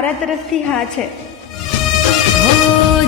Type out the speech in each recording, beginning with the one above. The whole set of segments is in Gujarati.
મારા તરફથી હા છે.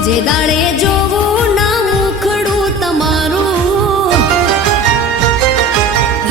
જે દાડે જોવું ના મુખડું તમારું,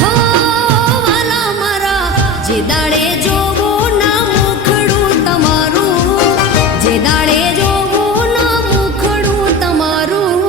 હો વાલા મારા, જે દાડે જોવું ના મુખડું તમારું, જે દાડે જોવું ના મુખડું તમારું,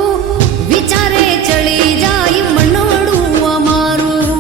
વિચારે ચડી જાય મનડું અમારું.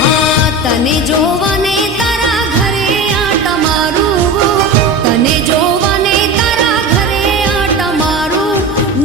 હા તને જોવાને તારા ઘરે આટા મારું, તને જોવાને તારા ઘરે આટા મારું,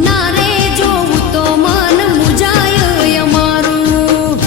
ના રે જોવું તો મન મુજાય અમારું.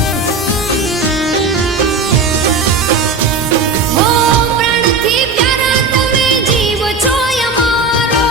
હો પ્રાણથી પ્યારા તમે જીવ છો અમારો,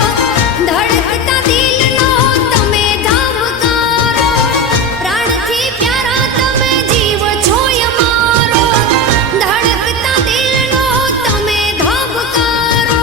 ધડકતા દિલનો તમે ધાબકારો. પ્રાણથી પ્યારા તમે જીવ છો અમારો, ધડકતા દિલનો તમે ધાબકારો.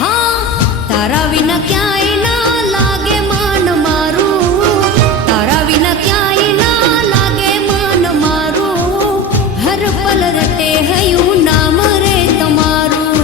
હા તારા વિના ક્યાંય ના લાગે મન મારું, તારા વિના ક્યાંય ના લાગે મન મારું. હર પલ રટે હયું નામ રે તમારું,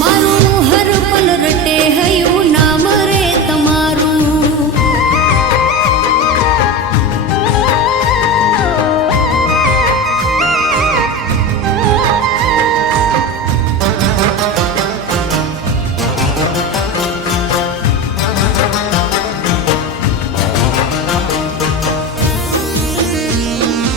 મારું હર પલ રટે હયું નામ રે તમારું.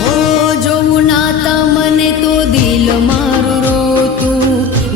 હો જોવું ના તમને તો દિલ મારું રોતું,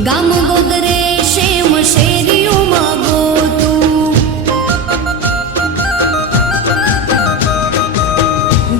ગામ ગોદરે શેમ શેરીઓમાં ગોતું.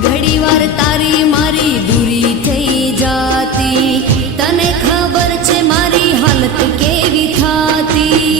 ઘડીવાર તારી મારી દૂરી થઈ જાતી, તને ખબર છે મારી હાલત કેવી થાતી.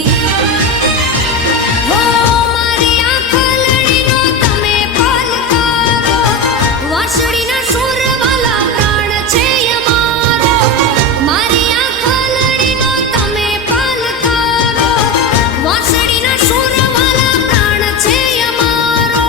હો મારી આંખલડીનો તમે પલકારો, વાંસળીના સૂર વાલા પ્રાણ છે અમારો. મારી આંખલડીનો તમે પલકારો, વાંસળીના સૂર વાલા પ્રાણ છે અમારો.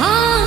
હા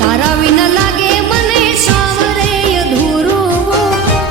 તારા વિના લાગે મને સાવરે અધૂરું,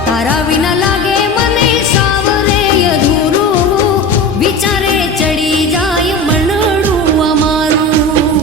તારા વિના લાગે મને સાવરે અધૂરું. વિચારે ચડી જાય મનડું અમારું,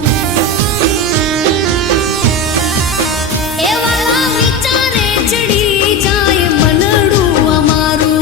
એ વાલા વિચારે ચડી જાય મનડું અમારું.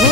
હો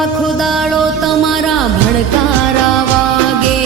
આખો દાડો તમારા ભડકારા વાગે,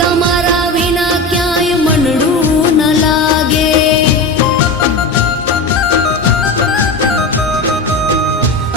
તમારા વિના ક્યાંય મનડું ન લાગે.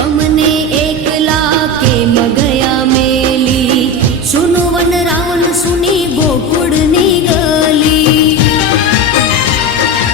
અમને એકલા કેમ ગયા મેલી, સુનું વન રાવણ સુની ગોકુળની ગલી.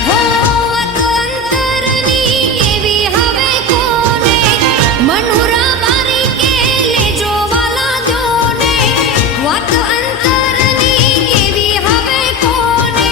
હો વાત અંતરની કેવી હવે કોને, મનુરા બારી કે લેજો વાલા જોને. વાત અંતરની કેવી હવે કોને,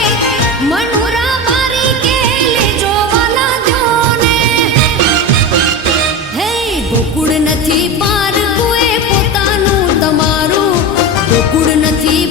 મનુરા બારી કે લેજો વાલા જોને. હે ગોકુળ નથી પારકું એ પોતાનું તમારું, ગોકુળ નથી